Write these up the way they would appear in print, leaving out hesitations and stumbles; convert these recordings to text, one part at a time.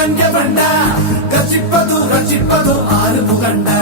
மகன் எவன்டா கர்ஜிப்பது ரட்சிப்பது ஆறு முகண்டா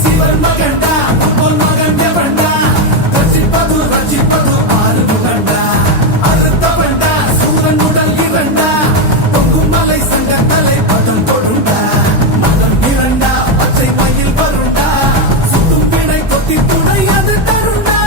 சிவன் மகன்டா பொன் மகன் எவன்டா கர்ஜிப்பது ரட்சிப்பது ஆறு முகண்டா அறுத்தவன்டா சூரன் உடல் இரண்டா பொங்கும் மலை சங்க தலை பதம் கொடுண்டா மதம் இரண்டா பச்சை மயில் வருண்டா சுடும் வினை கொத்தி துணை அது தருண்டா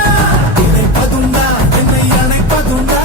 இணைப்பதுண்டா என்னை அணைப்பதுண்டா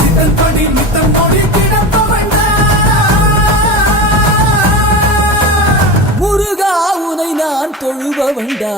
சித்தன் படி மித்தம் மொழி கிடப்பவண்டா முருகா உனை நான் தொழுபவண்டா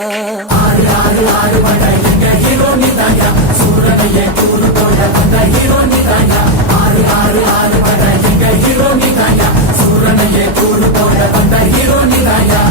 ஆறு ஆறு ஆறு வட எங்க ஹீரோ நீதாயா சூரனையே கூறு கொள்ள வந்த ஹீரோ நீதாயா ஆறு ஆறு ஆறு வட எங்க ஹீரோ நீதாயா சூரனையே கூறு கொள்ள வந்த ஹீரோ நீதாயா